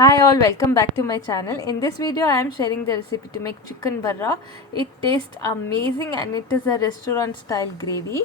Hi all, welcome back to my channel. In this video I am sharing the recipe to make chicken barra. It tastes amazing and it is a restaurant style gravy.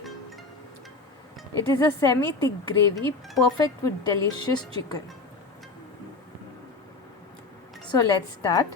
It is a semi thick gravy perfect with delicious chicken. So let's start.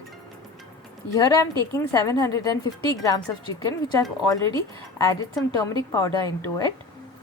Here I am taking 750 grams of chicken which I have already added some turmeric powder into it.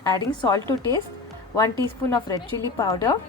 Adding salt to taste, 1 teaspoon of red chili powder,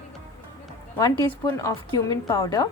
1 teaspoon of cumin powder,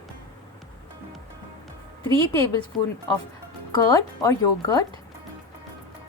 3 tablespoons of curd or yogurt,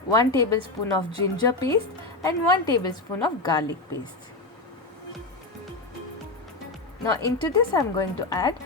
1 tablespoon of ginger paste and 1 tablespoon of garlic paste. Now into this I am going to add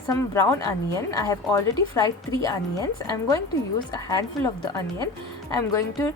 some brown onion. I have already fried 3 onions. I am going to use a handful of the onion. I am going to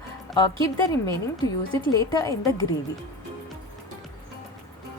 keep the remaining to use it later in the gravy.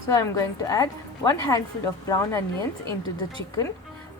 So I am going to add 1 handful of brown onions into the chicken.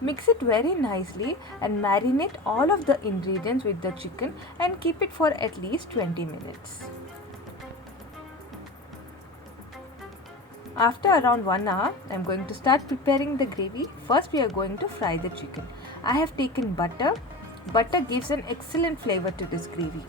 Mix it very nicely and marinate all of the ingredients with the chicken and keep it for at least 20 minutes. After around 1 hour, I am going to start preparing the gravy. First we are going to fry the chicken. I have taken butter. Butter gives an excellent flavor to this gravy.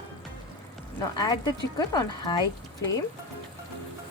Now add the chicken on high flame.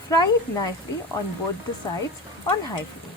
Fry it nicely on both the sides on high flame.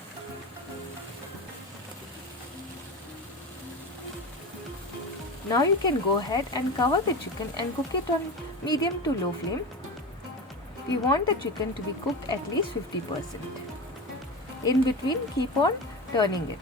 Now you can go ahead and cover the chicken and cook it on medium to low flame. We want the chicken to be cooked at least 50%. In between, keep on turning it.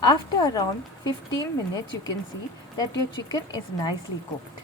After around 15 minutes, you can see that your chicken is nicely cooked.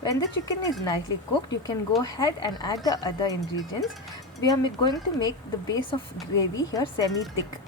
When the chicken is nicely cooked, you can go ahead and add the other ingredients. We are going to make the base of gravy here semi-thick.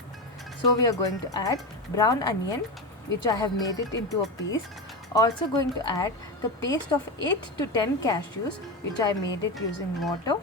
So we are going to add brown onion, which I have made it into a paste. Also going to add the paste of 8 to 10 cashews, which I made it using water.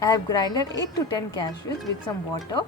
I have grinded 8 to 10 cashews with some water.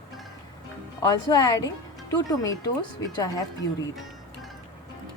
Also adding 2 tomatoes, which I have pureed.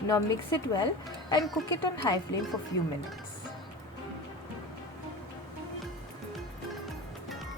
Now mix it well and cook it on high flame for few minutes.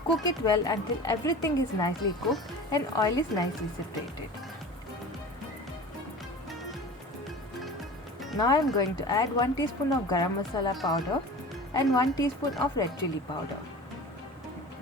Cook it well until everything is nicely cooked and oil is nicely separated. Now I am going to add 1 teaspoon of garam masala powder and 1 teaspoon of red chili powder.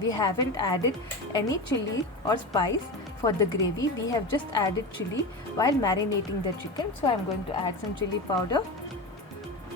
We haven't added any chili or spice for the gravy. We have just added chili while marinating the chicken. So I am going to add some chili powder,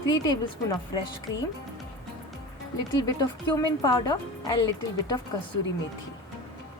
3 tablespoons of fresh cream, little bit of cumin powder and little bit of kasuri methi.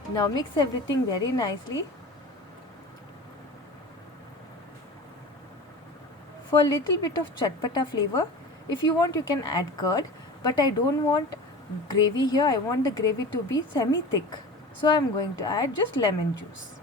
Now mix everything very nicely. For a little bit of chatpata flavor, if you want you can add curd, but I don't want gravy here. I want the gravy to be semi-thick. So I am going to add just lemon juice.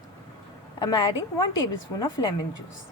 I am adding 1 tablespoon of lemon juice.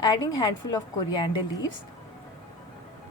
Adding handful of coriander leaves.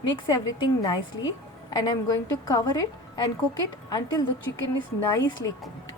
Mix everything nicely and I am going to cover it and cook it until the chicken is nicely cooked.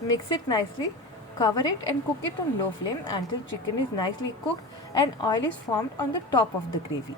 Mix it nicely, cover it and cook it on low flame until chicken is nicely cooked and oil is formed on the top of the gravy.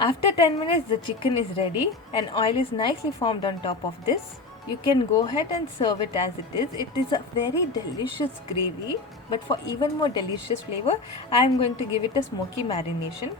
After 10 minutes the chicken is ready and oil is nicely formed on top of this. You can go ahead and serve it as it is. It is a very delicious gravy, but for even more delicious flavor, I am going to give it a smoky marination.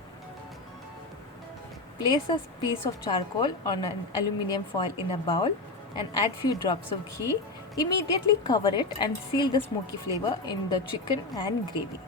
Place a piece of charcoal on an aluminium foil in a bowl and add few drops of ghee. Immediately cover it and seal the smoky flavor in the chicken and gravy.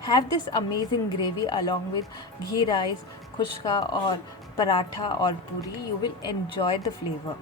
Have this amazing gravy along with ghee rice, kushka or paratha or puri. You will enjoy the flavor.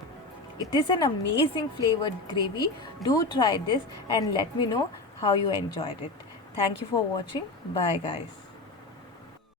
It is an amazing flavored gravy. Do try this and let me know how you enjoyed it. Thank you for watching. Bye guys.